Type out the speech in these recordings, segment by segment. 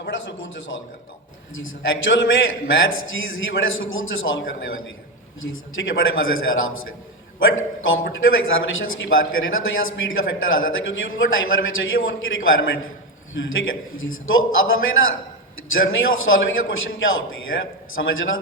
मैं बड़ा सुकून से सॉल्व करता हूँ। जी सर। एक्चुअल में मैथ्स चीज ही बड़े सुकून से सॉल्व करने वाली है। जी सर। ठीक है, बड़े मजे से, आराम से। बट कॉम्पिटिटिव एग्जामिनेशंस की बात करें ना, तो यहाँ स्पीड का फैक्टर आ जाता है, क्योंकि उनको टाइमर में चाहिए, वो उनकी रिक्वायरमेंट है। ठीक है, जी सर। तो अब हमें ना journey of solving A question क्या होती है, समझना,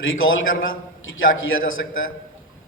रिकॉल करना कि क्या किया जा सकता है,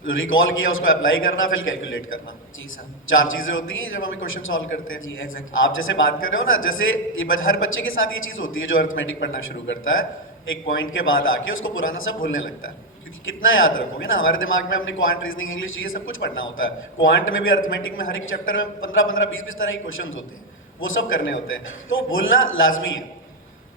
रिकॉल किया उसको अप्लाई करना, फिर कैलकुलेट करना। जी सर। 4 चीजें होती हैं जब हमें क्वेश्चन सॉल्व करते हैं। जी एग्जैक्टली। आप जैसे बात कर रहे हो ना, जैसे हर बच्चे के साथ ये चीज होती है जो अर्थमेटिक पढ़ना शुरू करता है, एक पॉइंट के बाद आके उसको पुराना सब भूलने लगता है, क्योंकि कितना याद रखोगे ना। हमारे दिमाग में अपनी क्वांट, रीजनिंग, इंग्लिश, ये सब कुछ पढ़ना होता है। क्वांट में भी, अर्थमेटिक में, हर एक चैप्टर में 15-15, 20-20 तरह के क्वेश्चन होते हैं, वो सब करने होते हैं, तो भूलना लाजमी है।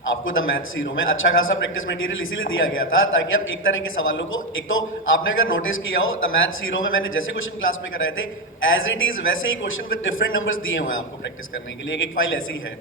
आपको द मैथ्स हीरो में अच्छा खासा प्रैक्टिस मटेरियल इसीलिए दिया गया था, ताकि आप एक तरह के सवालों को, एक तो आपने अगर नोटिस किया हो, द मैथ्स हीरो में मैंने जैसे क्वेश्चन क्लास में कराए थे, एज इट इज वैसे ही क्वेश्चन विद डिफरेंट नंबर्स दिए हुए हैं आपको प्रैक्टिस करने के लिए। एक फाइल ऐसी है,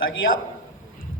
ताकि आप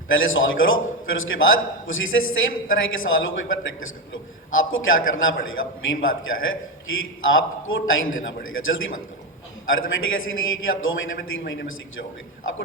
पहले सॉल्व करो, फिर उसके बाद उसी से सेम तरह के सवालों को एक बार प्रैक्टिस कर लो। आपको क्या करना पड़ेगा, मेन बात क्या है कि आपको टाइम देना पड़ेगा, जल्दी मत करो। अर्थमेटिक ऐसी नहीं है कि आप 2 महीने में, 3 महीने में सीख जाओगे। आपको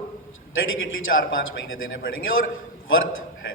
डेडिकेटली 4-5 महीने देने पड़ेंगे, और वर्थ है।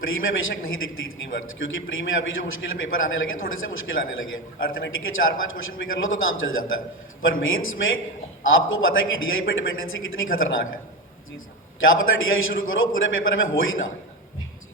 प्री में बेशक नहीं दिखती इतनी वर्थ, क्योंकि प्री में अभी जो मुश्किल पेपर आने लगे, थोड़े से मुश्किल आने लगे। अर्थमेटिक के 4-5 क्वेश्चन भी कर लो तो काम चल जाता है। पर मेंस में आपको पता है कि डीआई पे डिपेंडेंसी कितनी खतरनाक है। जी सर। क्या पता डीआई शुरू करो, पूरे पेपर में हो ही ना,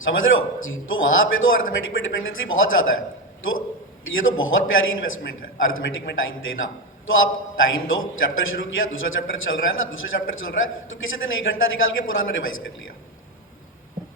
समझ रहे हो? जी। तो वहां पे तो अर्थमेटिक पे डिपेंडेंसी बहुत ज्यादा है। तो ये तो बहुत प्यारी इन्वेस्टमेंट है, अर्थमेटिक में टाइम देना। तो आप टाइम दो, चैप्टर शुरू किया, दूसरा चैप्टर चल रहा है ना, दूसरा चैप्टर चल रहा है, तो किसी दिन 1 घंटा निकाल के पुराना रिवाइज कर लिया।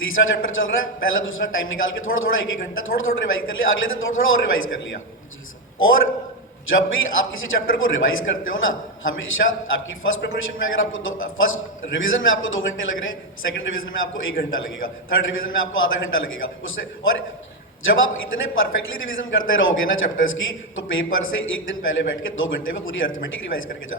तीसरा चैप्टर चल रहा है, पहला दूसरा टाइम निकाल के थोड़ा थोड़ा, 1-1 घंटा थोड़ा थोड़ा रिवाइज कर लिया, अगले दिन थोड़ा थोड़ा और रिवाइज कर लिया। जी सर। और जब भी आप किसी चैप्टर को रिवाइज करते हो ना, हमेशा आपकी फर्स्ट प्रिपरेशन में अगर आपको फर्स्ट रिवीजन में आपको 2 घंटे लग रहे हैं, सेकंड रिवीजन में आपको 1 घंटा लगेगा, थर्ड रिवीजन में आपको आधा घंटा लगेगा उससे। और जब आप इतने परफेक्टली रिवीजन करते रहोगे ना चैप्टर्स की, तो पेपर से 1 दिन पहले बैठ के 2 घंटे में पूरी अर्थमेटिक रिवाइज करके जा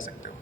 सकते हो।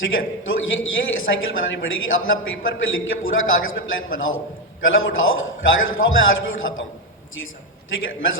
ठीक है, तो ये साइकिल बनानी पड़ेगी। अपना पेपर पे लिख के पूरा कागज पे प्लान बनाओ, कलम उठाओ, कागज उठाओ। मैं आज भी उठाता हूँ। जी सर। ठीक है, मैं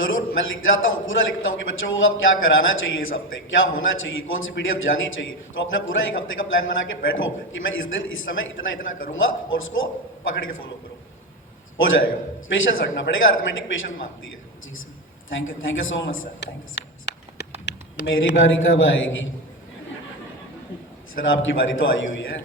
लिख जाता हूँ, पूरा लिखता हूँ कि बच्चों को अब क्या कराना चाहिए इस हफ्ते, क्या होना चाहिए, कौन सी पीडीएफ जानी चाहिए। तो अपना पूरा 1 हफ्ते का प्लान बना के बैठो कि मैं इस दिन इस समय इतना इतना करूंगा, और उसको पकड़ के फॉलो करो, हो जाएगा। पेशेंस रखना पड़ेगा, अर्थमेटिक पेशेंस मांगती है। जी sir. Thank you so much sir. Thank you so much. मेरी बारी कब आएगी? सर आपकी बारी तो आई हुई है।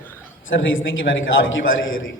सर रीजनिंग की बारी कब आपकी आएगी? बारी ये रही।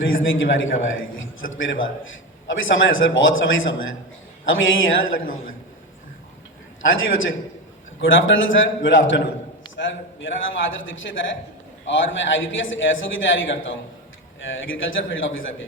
रीजनिंग की बारी कब आएगी? सर मेरे बात, अभी समय है सर, बहुत समय है। हम यही हैं आज लखनऊ में। हाँ जी बच्चे, good afternoon sir. Good afternoon. Sir मेरा नाम आदर्श दीक्षित है और मैं IBPS एसओ की तैयारी करता हूँ, एग्रीकल्चर फील्ड ऑफिसर के।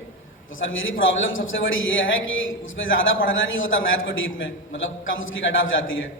तो सर मेरी प्रॉब्लम सबसे बड़ी ये है कि उसमें ज़्यादा पढ़ना नहीं होता मैथ को डीप में, मतलब कम उसकी कट ऑफ जाती है।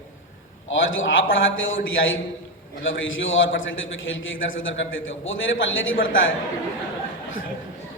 और जो आप पढ़ाते हो DI, मतलब रेशियो और परसेंटेज पे खेल के इधर से उधर कर देते हो, वो मेरे पल्ले नहीं पड़ता है।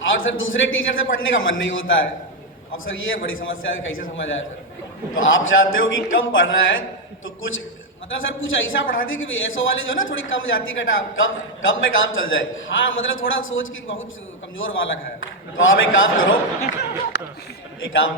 और सर दूसरे टीचर से पढ़ने का मन नहीं होता है। अब सर ये बड़ी समस्या है, कैसे समझ आए फिर? तो आप चाहते हो कि कम पढ़ना है, तो कुछ मतलब सर कुछ ऐसा पढ़ा दे कि एसओ वाले जो ना थोड़ी कम जाती कटा। कम में काम चल जाए। हाँ मतलब थोड़ा सोच के बहुत कमजोर बालक है। तो आप एक काम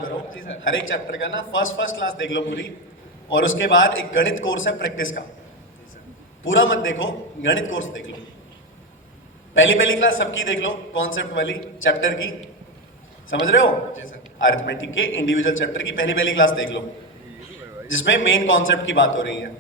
करो, जी सर। हर एक चैप्टर का ना फर्स्ट क्लास देख लो पूरी, और उसके बाद एक गणित कोर्स है प्रैक्टिस का, पूरा मत देखो, गणित कोर्स देख लो। पहली क्लास सबकी देख लो, कॉन्सेप्ट वाली चैप्टर की, समझ रहे हो? जी सर। अरिथमेटिक के इंडिविजुअल चैप्टर की पहली क्लास देख लो, जिसमें मेन कॉन्सेप्ट की बात हो रही है।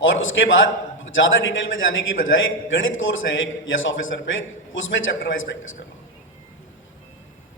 और उसके बाद ज्यादा डिटेल में जाने की बजाय गणित कोर्स है एक यस ऑफिसर पे, उसमें चैप्टर वाइज प्रैक्टिस कर लो।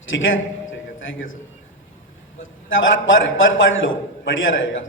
ठीक है, ठीक है, थैंक यू सर। पर पढ़ लो, बढ़िया रहेगा।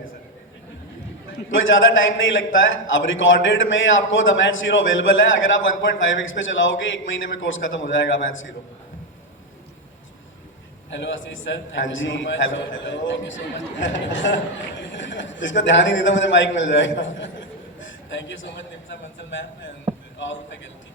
कोई ज्यादा टाइम नहीं लगता है। अब रिकॉर्डेड में आपको द मैथ्स हीरो अवेलेबल है, अगर आप 1.5x पे चलाओगे 1 महीने में कोर्स खत्म हो जाएगा maths hero. Hello Ashish sir, हाँ थैंक यू जी, so much. Hello. Thank you so much. इसको ध्यान ही नहीं था, मुझे माइक मिल जाएगा। Thank you so much Nimsa Bansal ma'am and all faculty.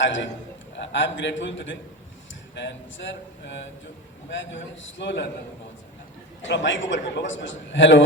हाँ जी। I am grateful today and sir, मैं जो है स्लो लर्नर हूँ बहुत ज़्यादा। थोड़ा माइक ऊपर कर लो बस कुछ। हेलो।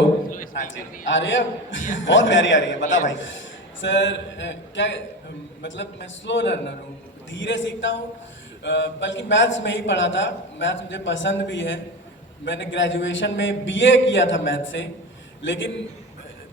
हाँ जी, आ रही है अब? बहुत प्यारी आ रही है, बता भाई। सर क्या मतलब मैं स्लो लर्नर हूँ, धीरे सीखता हूँ। बल्कि मैथ्स में ही पढ़ा था, मैथ्स मुझे पसंद भी है। मैंने ग्रेजुएशन में BA किया था मैथ्स से, लेकिन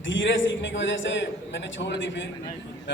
धीरे सीखने की वजह से मैंने छोड़ दी फिर।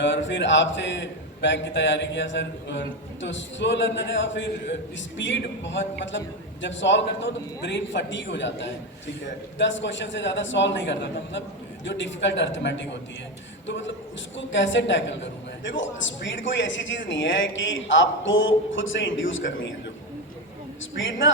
और फिर आपसे बैंक की तैयारी किया सर, तो स्लो लर्नर है और फिर स्पीड बहुत, मतलब जब सॉल्व करता हूँ तो ब्रेन फटीग हो जाता है। ठीक है। 10 क्वेश्चन से ज़्यादा सॉल्व नहीं करता था, मतलब जो डिफ़िकल्ट अर्थमेटिक होती है, तो मतलब उसको कैसे टैकल करूँ मैं? देखो, स्पीड कोई ऐसी चीज नहीं है कि आपको खुद से इंड्यूस करनी है। जो स्पीड ना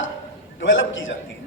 डेवलप की जाती है।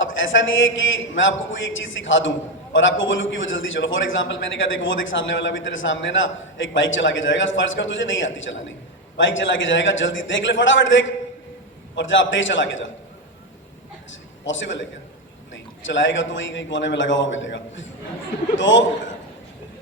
अब ऐसा नहीं है कि मैं आपको कोई एक चीज सिखा दूं और आपको बोलूं कि वो जल्दी चलो। फॉर एग्जांपल मैंने कहा देखो वो देख सामने वाला भी तेरे सामने ना एक बाइक चला के जाएगा, फर्ज कर तुझे नहीं आती चलानी, बाइक चला के जाएगा, जल्दी देख ले, फटाफट देख और जा, तेज चला के जा। पॉसिबल है क्या? नहीं। चलाएगा तो वहीं कहीं कोने में लगा हुआ मिलेगा। तो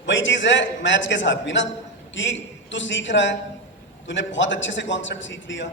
वही चीज है मैथ्स के साथ भी ना, कि तू सीख रहा है, तूने बहुत अच्छे से कॉन्सेप्ट सीख लिया,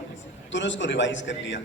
तूने उसको रिवाइज कर लिया,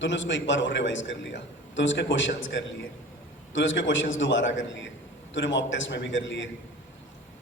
तूने उसको एक बार और रिवाइज कर लिया, तूने उसके क्वेश्चंस कर लिए, तूने उसके क्वेश्चंस दोबारा कर लिए, तूने मॉक टेस्ट में भी कर लिए,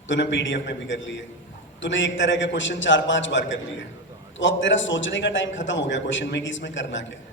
तूने पीडीएफ में भी कर लिए, तूने एक तरह के क्वेश्चन 4-5 बार कर लिए, तो अब तेरा सोचने का टाइम खत्म हो गया क्वेश्चन में कि इसमें करना क्या है।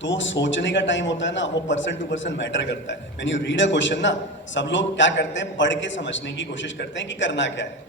तो वो सोचने का टाइम होता है ना, वो पर्सन टू पर्सन मैटर करता है। When you read a question ना, सब लोग क्या करते हैं, पढ़ के समझने की कोशिश करते हैं कि करना क्या है।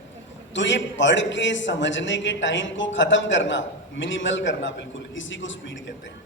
तो ये पढ़ के समझने के टाइम को खत्म करना, मिनिमल करना, बिल्कुल इसी को स्पीड कहते हैं।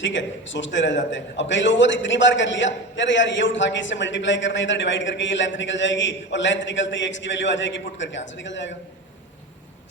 ठीक है, सोचते रह जाते हैं। अब कई लोगों ने इतनी बार कर लिया, यार ये उठा के इससे मल्टीप्लाई करना, इधर डिवाइड करके ये लेंथ निकल जाएगी और लेंथ निकलते ही एक्स की वैल्यू आ जाएगी, पुट करके आंसर निकल जाएगा।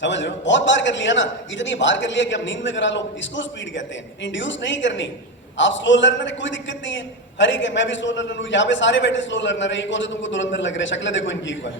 समझ रहे हो? बहुत बार कर लिया ना, इतनी बार कर लिया कि अब नींद में करा लो, इसको स्पीड कहते हैं। इंड्यूस नहीं करनी। आप स्लो लर्नर है, कोई दिक्कत नहीं है, हर एक है, मैं भी स्लो लर्नर हूँ, यहाँ पे सारे बैठे स्लो लर्नर है। ये कौन से तुमको धुरंधर लग रहे हैं? शक्लें देखो इनकी एक बार।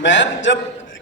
मैम जब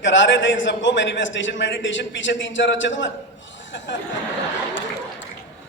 करा रहे थे इन सबको मैनिफेस्टेशन मेडिटेशन, पीछे 3-4 अच्छे तो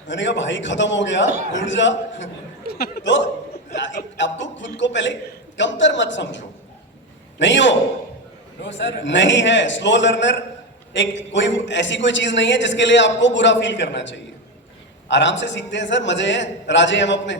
मैंने कहा भाई खत्म हो गया, उठ जा। तो आपको खुद को पहले कमतर मत समझो। नहीं हो, नो सर, नहीं है। स्लो लर्नर एक कोई ऐसी कोई चीज नहीं है जिसके लिए आपको बुरा फील करना चाहिए। आराम से सीखते हैं सर, मजे हैं, राजे हम अपने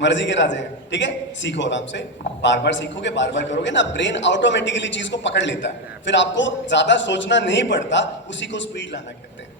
मर्जी के राजे हैं। ठीक है, सीखो आराम से, बार बार सीखोगे, बार बार करोगे ना, ब्रेन ऑटोमेटिकली चीज को पकड़ लेता है, फिर आपको ज्यादा सोचना नहीं पड़ता। उसी को स्पीड लाना कहते हैं।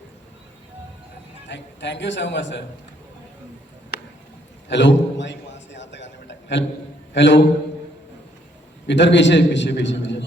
Thank you so much sir. Hello mike वहां से यहाँ तक आने में टाइम। हेलो, इधर पीछे पीछे पीछे पीछे।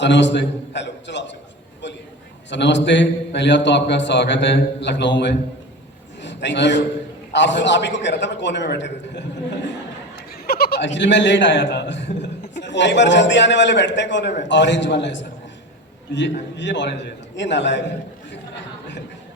सर नमस्ते। हेलो, चलो आपसे बोलिए। सर नमस्ते, पहली बात तो आपका स्वागत है लखनऊ में। Thank you. आप ही को कह रहा था, मैं कोने में बैठे थे। एक्चुअली मैं लेट आया था। कई बार जल्दी आने वाले बैठते हैं कोने में। ऑरेंज वाला है सर। ये ऑरेंज है सर। ये नालायक है।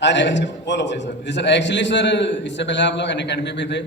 हाँ जी बच्चे, बोलो जी बोलो। सर, जी सर। एक्चुअली सर इससे पहले आप लोग अनअकैडमी पे थे,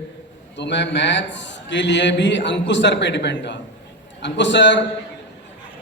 तो मैं मैथ्स के लिए भी अंकुश सर पे डिपेंड था। अंकुश सर,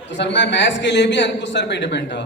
तो सर मैं मैथ्स के लिए भी अंकुश सर पे डिपेंड था।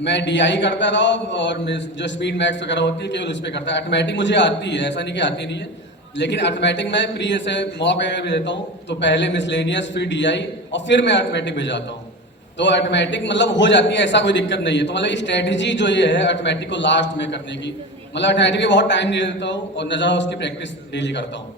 मैं डीआई करता रहा और जो स्पीड मैथ्स वगैरह होती है केवल उस पर करता है। अर्थमेटिक मुझे आती है, ऐसा नहीं कि आती नहीं है, लेकिन अर्थमेटिक मैं प्री ऐसे मॉक वगैरह भी देता हूँ, तो पहले मिसलेनियस, फिर डीआई और फिर मैं अर्थमेटिक में जाता हूँ। तो अर्थमेटिक मतलब हो जाती है, ऐसा कोई दिक्कत नहीं है। तो मतलब स्ट्रेटजी जो ये है अर्थमेटिक को लास्ट में करने की, मतलब अर्थमेटिक में बहुत टाइम दे देता हूँ और न ज़्यादा उसकी प्रैक्टिस डेली करता हूँ।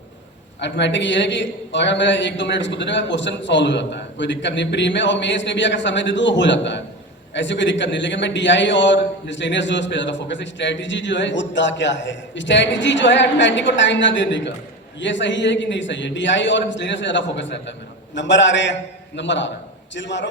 अर्थमेटिक ये है कि अगर मेरा 1-2 मिनट उसको देने का क्वेश्चन सॉल्व हो जाता है, कोई दिक्कत नहीं। प्री में और मेंस में भी अगर समय दे दूँ तो हो जाता है, ऐसी कोई दिक्कत नहीं। लेकिन मैं डीआई और मिसलेनियस जो है उस पर ज़्यादा फोकस है। स्ट्रेटजी जो है, मुद्दा क्या है? स्ट्रेटजी जो है अर्थमेटिक को टाइम ना देने का, ये सही है कि नहीं सही है? डीआई और मिसलेनियस से ज़्यादा फोकस रहता है मेरा। नंबर आ रहे हैं, नंबर आ रहा है। चिल मारो।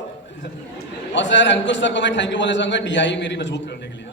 और सर अंकुश सर को मैं थैंक यू बोलना चाहूँगा डीआई मेरी मजबूत करने के लिए।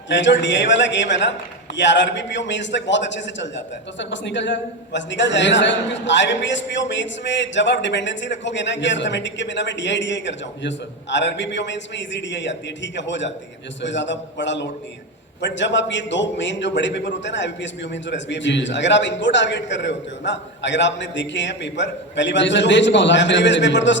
ये जो डीआई वाला गेम है ना, ये आरआरबी पीओ मेंस तक बहुत अच्छे से चल जाता है। तो सर बस निकल जाए। बस निकल Mains है जाएगा। उनकी- आईबीपीएस पीओ मेंस में जब आप डिपेंडेंसी रखोगे ना कि Yes, sir. अर्थमेटिक के बिना मैं डीआई कर जाऊं, yes sir. RRB PO mains में इजी डीआई आती है, ठीक है, हो जाती है, Yes, sir. कोई ज्यादा बड़ा लोड नहीं है। बट जब आप ये दो मेन जो बड़े पेपर होते हैं ना, आईबीपीएस पीओ मेंस और एसबीआई जी, मेंस, जी। अगर आप इनको टारगेट कर रहे होते हो ना, अगर आपने देखे हैं पेपर, पहली बात जी, तो सर, दे चुका हूं, last मेमोरी year बेस्ड मैंने पेपर दिया। तो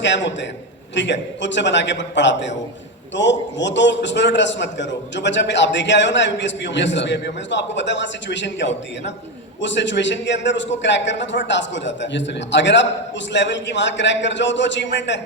स्कैम होते हैं, ठीक है, खुद से बना के पढ़ाते हैं वो तो उस पर तो ट्रस्ट मत करो। जो बच्चा पे आप देखे आए हो ना IBPS PO Yes, mains, sir. SBI PO mains, तो आपको पता है वहां सिचुएशन क्या होती है ना, उस सिचुएशन के अंदर उसको क्रैक करना थोड़ा टास्क हो जाता है। Yes, sir, yes. अगर आप उस लेवल की वहां क्रैक कर जाओ तो अचीवमेंट है।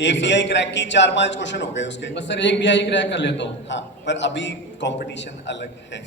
एक sir. डीआई क्रैक की 4-5 क्वेश्चन हो गए उसके। बस सर एक डीआई क्रैक कर लेता हूँ। हाँ, पर अभी कंपटीशन अलग है।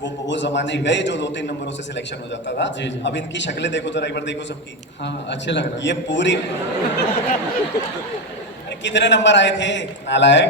वो जमाने गए जो 2-3 नंबरों से सिलेक्शन हो जाता था। जी, जी। अब इनकी शक्लें देखो जरा, एक बार देखो सबकी, हाँ अच्छे लग रहा है। ये पूरी कितने नंबर आए थे? नालायक।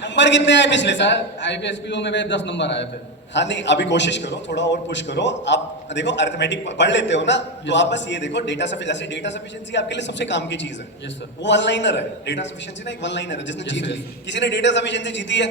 नंबर कितने आए पिछले साल? सर आईपीएसपीओ में मेरे 10 नंबर आए थे। हाँ नहीं, अभी कोशिश करो, थोड़ा और पुश करो। आप देखो अर्थमेटिक पढ़ लेते हो ना, तो Yes, आप बस ये देखो डेटा सफिशिएंसी, डेटा सफिशिएंसी आपके लिए सबसे काम की चीज है। Yes, sir. वो वन लाइनर है, डेटा सफिशिएंसी ना एक वन लाइनर है जिसने Yes, जीत yes. ली। किसी ने डेटा सफिशिएंसी जीती है,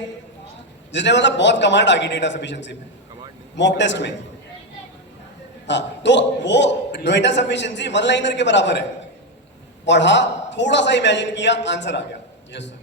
जिसने मतलब बहुत कमांड आ गई डेटा सफिशिएंसी में, मॉक टेस्ट में। हाँ, तो वो डेटा सफिशिएंसी वन लाइनर के बराबर है। पढ़ा, थोड़ा सा इमेजिन किया, आंसर आ गया। Yes sir.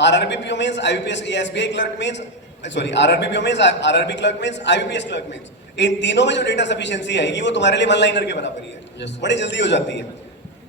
RRB PO means IBPS SBI clerk means sorry RRB PO means RRB clerk means IBPS clerk means इन तीनों में जो डेटा सफिशिएंसी आएगी वो तुम्हारे लिए वन लाइनर के बराबर ही है। Yes, sir. बड़ी जल्दी हो जाती है।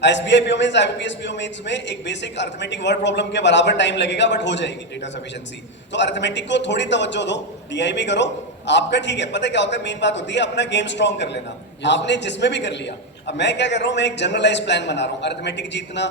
SBI PO means IBPS PO means में एक बेसिक अर्थमेटिक वर्ड प्रॉब्लम के बराबर टाइम लगेगा बट हो जाएगी डेटा सफिशिएंसी। तो अर्थमेटिक को थोड़ी तवज्जो दो, डीआई भी करो आपका, ठीक है। पता है क्या होता है, मेन बात होती है अपना गेम स्ट्रॉन्ग कर लेना। आपने जिसमें भी कर लिया, अब मैं क्या कर रहा हूँ, मैं एक जनरलाइज प्लान बना रहा हूँ। अर्थमेटिक जीतना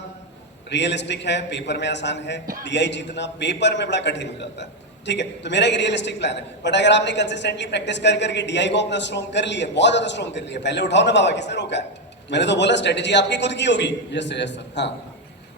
रियलिस्टिक है, पेपर में आसान है। डीआई जीतना पेपर में बड़ा कठिन हो जाता है, ठीक है। तो मेरा एक रियलिस्टिक प्लान है। बट अगर आपने कंसिस्टेंटली प्रैक्टिस कर करके डीआई को अपना स्ट्रॉन्ग कर लिया, बहुत ज्यादा स्ट्रॉन्ग कर लिया, पहले उठाओ ना बाबा, किसने रोका है? मैंने तो बोला स्ट्रेटेजी आपकी खुद की होगी। Yes sir, yes sir. हाँ,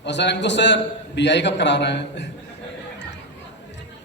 और सर अंकुश सर डीआई कब करा रहे हैं?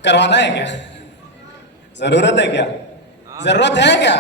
करवाना है क्या? जरूरत है क्या? जरूरत है क्या?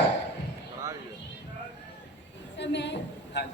सर मैं हाँ,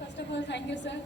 first of all thank you sir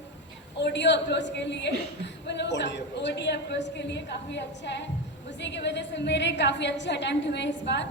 audio approach के लिए। Audio approach. ऑडियो अप्रोच के लिए काफ़ी अच्छा है, उसी की वजह से मेरे काफ़ी अच्छे अटैम्प्ट हुए इस बार।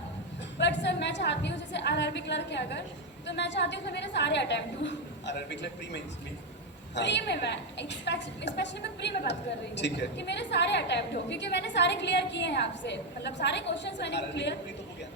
बट सर मैं चाहती हूँ जैसे आरआरबी क्लर्क है अगर, तो मैं चाहती हूँ कि मेरे सारे अटैम्प्ट हों। आरआरबी क्लर्क प्री मेंस में। हाँ, प्री में मैं स्पेशली मैं प्री में बात कर रही हूँ, ठीक है। कि मेरे सारे अटैम्प्ट हो, क्योंकि मैंने सारे क्लियर किए हैं आपसे, मतलब सारे क्वेश्चंस मैंने RRB क्लियर। प्री तो हो गया।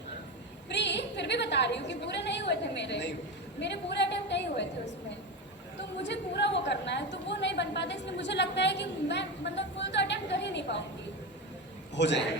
प्री फिर भी बता रही हूँ कि पूरे नहीं हुए थे मेरे, नहीं। मेरे पूरे अटेम्प्ट नहीं हुए थे उसमें, तो मुझे पूरा वो करना है, तो वो नहीं बन पाता, इसलिए मुझे लगता है कि मैं मतलब फुल तो अटेम्प्ट कर ही नहीं पाऊंगी। हो जाएगी।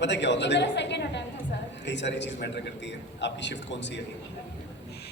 पता है क्या होता ये है, मेरा देखो सेकंड अटेम्प्ट है सर। कई सारी चीज़ मैटर करती है। आपकी शिफ्ट कौन सी है?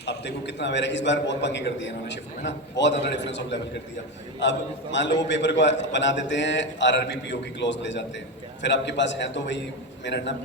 अब देखो कितना मेरा इस बार बहुत पंगे कर दिए इन्होंने शिफ्ट में ना, बहुत ज़्यादा डिफरेंस ऑफ लेवल कर दिया। अब मान लो वो पेपर को बना देते हैं, आरआरबी पीओ की क्लोज ले जाते हैं, फिर आपके पास है तो वही मिनट ना,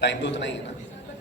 टाइम तो उतना ही है ना।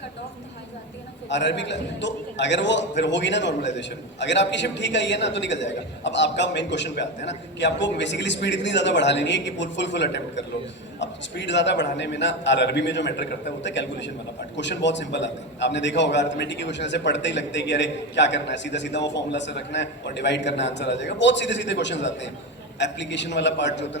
कट ऑफ हाई जाती है ना फिर। आरआरबी तो अगर वो फिर होगी ना नॉर्मलाइजेशन, अगर आपकी शिफ्ट ठीक आई है ना तो निकल जाएगा। अब आपका मेन क्वेश्चन पे आते हैं ना कि आपको बेसिकली स्पीड इतनी ज़्यादा बढ़ा लेनी है कि फुल अटेम्प्ट कर लो। अब स्पीड ज़्यादा बढ़ाने में ना आरआरबी में जो मैटर करता है होता है कैलकुलेशन वाला पार्ट। क्वेश्चन बहुत सिंपल आते हैं, आपने देखा होगा अर्थमेटिक के क्वेश्चन ऐसे पढ़ते ही लगते हैं कि अरे क्या करना है, सीधा सीधा वो फॉर्मूला से रखना है और डिवाइड करना है, आंसर आ जाएगा। बहुत सीधे सीधे क्वेश्चन आते हैं। एप्लीकेशन वाला पार्ट जो होता है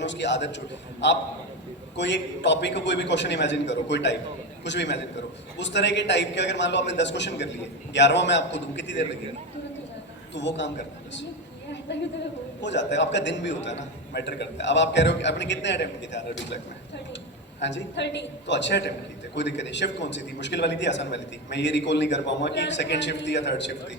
ना उसकी आदत छूट। आप कोई एक टॉपिक का कोई भी क्वेश्चन इमेजिन करो, कोई टाइप कुछ भी इमेजिन करो, उस तरह के टाइप के अगर मान लो आपने 10 क्वेश्चन कर लिए, 11वां मैं आपको दूं, कितनी देर लगेगी? तुरंत हो जाता है। तो वो काम करता है बस, ये तभी तो हो जाता है। आपका दिन भी होता है ना, मैटर करता है। अब आप कह रहे हो कि आपने कितने अटेम्प्ट किए थे आरआरबी क्लर्क में? 30 हाँ जी, 30 तो अच्छे अटेम्प्ट किए थे, कोई दिक्कत नहीं। शिफ्ट कौन सी थी, मुश्किल वाली थी, आसान वाली थी? मैं ये रिकॉल नहीं कर पाऊंगा कि सेकंड शिफ्ट थी या थर्ड शिफ्ट थी।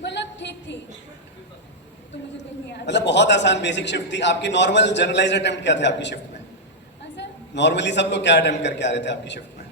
मतलब ठीक थी, तो मुझे दिन नहीं याद। मतलब बहुत आसान बेसिक शिफ्ट थी। आपकी नॉर्मल जनरलाइज अटेम्प्ट क्या थे आपकी शिफ्ट में? हाँ सर नॉर्मली सब लोग क्या अटेम्प्ट करके आ रहे थे आपकी शिफ्ट में?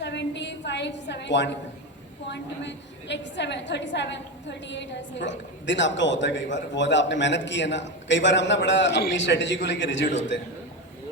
75 70 Quant में? क्वांट में लाइक 37 38 ऐसे। थोड़ा दिन आपका होता है कई बार, बहुत आपने मेहनत की है ना। कई बार हम ना बड़ा अपनी स्ट्रेटेजी को लेकर रिजिड होते हैं।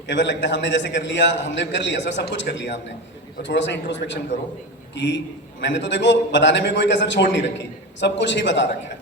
कई बार लगता है हमने जैसे कर लिया, हमने कर लिया सर, सब कुछ कर लिया हमने। तो थोड़ा सा इंट्रोस्पेक्शन करो कि मैंने तो देखो बताने में कोई कसर छोड़ नहीं रखी, सब कुछ ही बता रखा है।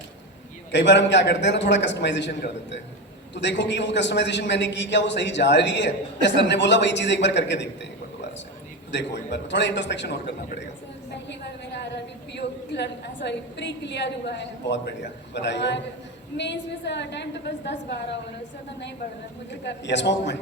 कई बार हम क्या करते हैं ना, थोड़ा कस्टमाइजेशन कर देते हैं। तो देखो कि वो कस्टमाइजेशन मैंने की, क्या वो सही जा रही है, या सर ने बोला वही चीज़ एक बार करके देखते हैं एक बार दोबारा से। देखो एक बार थोड़ा इंट्रोस्पेक्शन और करना पड़ेगा। सर पहली बार मेरा RRB PO clear sorry pre clear हुआ है। बहुत बढ़िया, बधाई हो। और मेंस में सर टाइम पे बस 10-12 हो रहा है, उससे तो नहीं बढ़ रहा है मुझे कर। ये स्मोक में?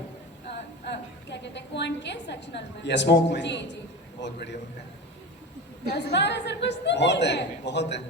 क्या कहते हैं क्वांट के सेक्शनल में। ये स्मोक में? जी जी बहुत बढ़िया हो गया। 10-12 सर कुछ तो बहुत नहीं है, है, बहुत है।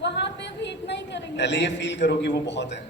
वहाँ पे भी इतना ही करेंगे। पहले ये फील करो कि वो बहुत है।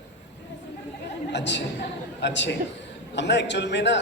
अच्छे अच्छे हम ना एक्चुअल में ना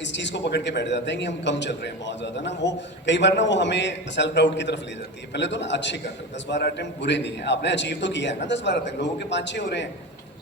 इस चीज़ को पकड़ के बैठ जाते हैं कि हम कम चल रहे हैं बहुत ज़्यादा ना। वो कई बार ना वो हमें सेल्फ डाउट की तरफ ले जाती है। पहले तो ना अच्छे कर रहे हो, 10-12 अटेम्प्ट बुरे नहीं है, आपने अचीव तो किया है ना 10-12 तक। लोगों के 5-6 हो रहे हैं,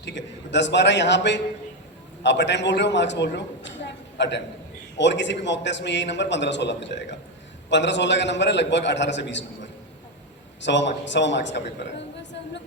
ठीक है। 10-12 यहाँ पे आप अटेम्प्ट बोल रहे हो, मार्क्स बोल रहे हो, अटेम्प्ट। और किसी भी मॉक टेस्ट में यही नंबर 15-16 पे जाएगा। 15-16 का नंबर है लगभग 18 से 20 नंबर, सवा मार्क्स का पेपर है। तो बस हम लोग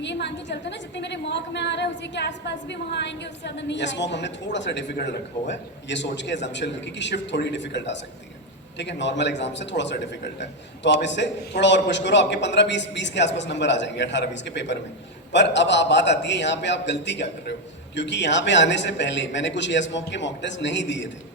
ये मान के चलते हैं ना, जितने मेरे मॉक में आ रहे हैं उसी के आसपास भी वहाँ आएंगे, उससे ज़्यादा नहीं यस मॉम आएंगे। हमने थोड़ा सा डिफिकल्ट रखा हुआ है, ये सोच के एग्जाम्पशन लिखी कि शिफ्ट थोड़ी डिफिकल्ट आ सकती है, ठीक है। नॉर्मल एग्जाम से थोड़ा सा डिफिकल्ट है, तो आप इससे थोड़ा और पुश करो, आपके 15-20 के आसपास नंबर आ जाएंगे 18-20 के पेपर में। पर अब बात आती है यहाँ पे आप गलती क्या कर रहे हो, क्योंकि यहाँ पे आने से पहले मैंने कुछ यस मॉक के मॉक टेस्ट नहीं दिए थे।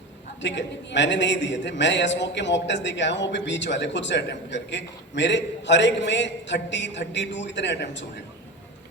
ठीक है, आपने दिया। मैंने नहीं दिए थे, मैं यस मॉक के मॉक टेस्ट दे के आया हूँ, वो भी बीच वाले खुद से अटेम्प्ट करके। मेरे हर एक में 30, 32 इतने अटेम्प्ट्स हो गए,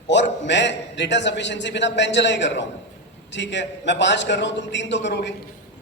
और मैं डेटा सफिशिएंसी बिना पेन चलाए कर रहा हूँ। ठीक है, मैं 5 कर रहा हूँ, तुम 3 तो करोगे,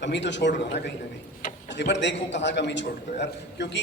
कमी तो छोड़ रहे हो ना कहीं ना कहीं। एक बार देखो कहाँ कमी छोड़ रहे हो यार, क्योंकि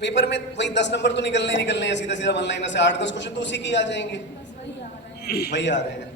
पेपर में वही 10 नंबर तो निकलने ही निकलने हैं, सीधा सीधा वन लाइनर से 8-10 क्वेश्चन तो उसी की आ जाएंगे, बस वही आ रहा है। वही आ रहे हैं।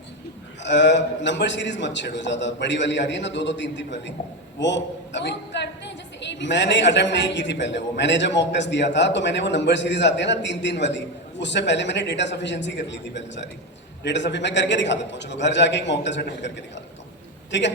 नंबर सीरीज मत छेड़ो ज़्यादा, बड़ी वाली आ रही है ना 2-2, 3-3 वाली, वो अभी वो करते हैं जैसे ABC मैंने अटेम्प्ट नहीं की थी पहले वो। मैंने जब मॉक टेस्ट दिया था तो मैंने वो नंबर सीरीज आती है ना 3-3 वाली, उससे पहले मैंने डेटा सफिशिएंसी कर ली थी पहले सारी। डेटा सफी मैं करके दिखा देता हूँ, चलो घर जाके एक मॉक टेस्ट अटेम्प्ट करके दिखा देता हूँ, ठीक है,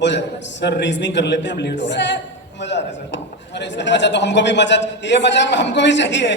हो जाएगा। सर रीजनिंग कर लेते हैं, हम लेट हो रहे हैं। सर मजा आ रहा है सर। अरे सर मजा तो हमको भी मजा, ये मजा हमको भी चाहिए।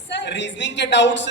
सर रीजनिंग के डाउट्स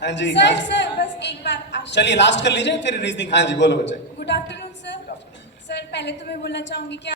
हाँ जी, सर सर बस एक बार आशा। चलिए लास्ट कर लीजिए, फिर रीजनिंग। हाँ जी, बोलो बच्चे। Good afternoon sir. सर पहले तो मैं बोलना चाहूँगी कि